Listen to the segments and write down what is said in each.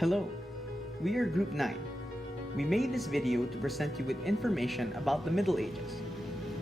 Hello, we are Group 9. We made this video to present you with information about the Middle Ages,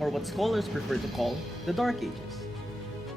or what scholars prefer to call the Dark Ages.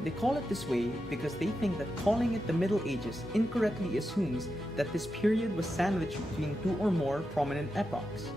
They call it this way because they think that calling it the Middle Ages incorrectly assumes that this period was sandwiched between two or more prominent epochs.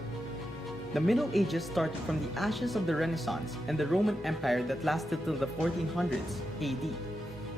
The Middle Ages started from the ashes of the Renaissance and the Roman Empire that lasted till the 1400s AD.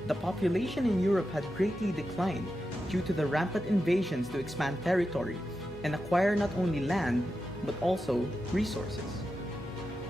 The population in Europe had greatly declined due to the rampant invasions to expand territory and acquire not only land but also resources.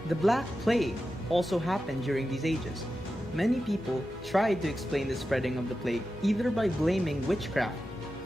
The Black Plague also happened during these ages. Many people tried to explain the spreading of the plague either by blaming witchcraft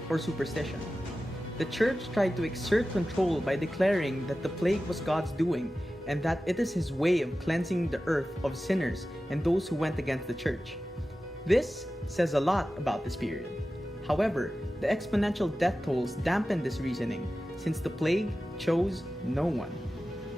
or superstition. The church tried to exert control by declaring that the plague was God's doing and that it is His way of cleansing the earth of sinners and those who went against the church. This says a lot about this period. However, the exponential death tolls dampened this reasoning since the plague chose no one.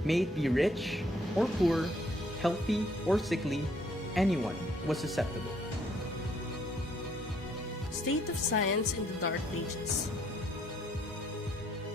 May it be rich or poor, healthy or sickly, anyone was susceptible. State of science in the Dark Ages.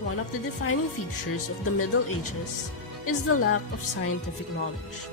One of the defining features of the Middle Ages is the lack of scientific knowledge,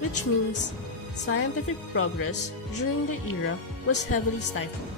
which means scientific progress during the era was heavily stifled.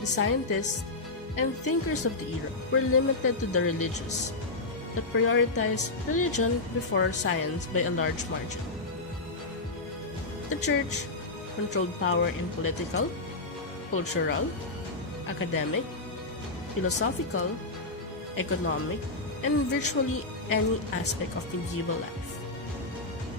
The scientists and thinkers of the era were limited to the religious, that prioritized religion before science by a large margin. The church controlled power in political, cultural, academic, philosophical, economic, and virtually any aspect of medieval life.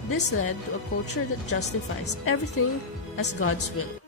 This led to a culture that justifies everything as God's will,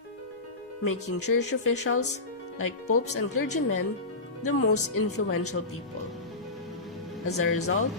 making church officials like popes and clergymen the most influential people. As a result,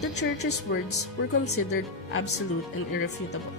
the church's words were considered absolute and irrefutable.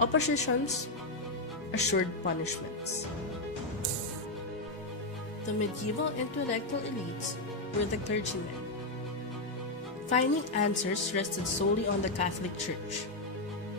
Oppositions assured punishments. The medieval intellectual elites were the clergymen. Finding answers rested solely on the Catholic Church.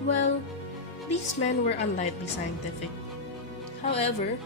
Well, these men were unlikely scientific. However,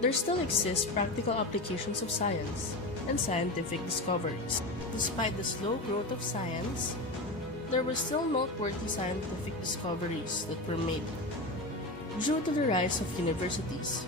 there still exist practical applications of science and scientific discoveries. Despite the slow growth of science, there were still noteworthy scientific discoveries that were made. Due to the rise of universities,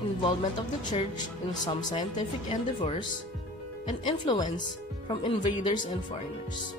involvement of the church in some scientific endeavors, and influence from invaders and foreigners,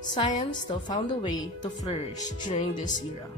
science still found a way to flourish during this era.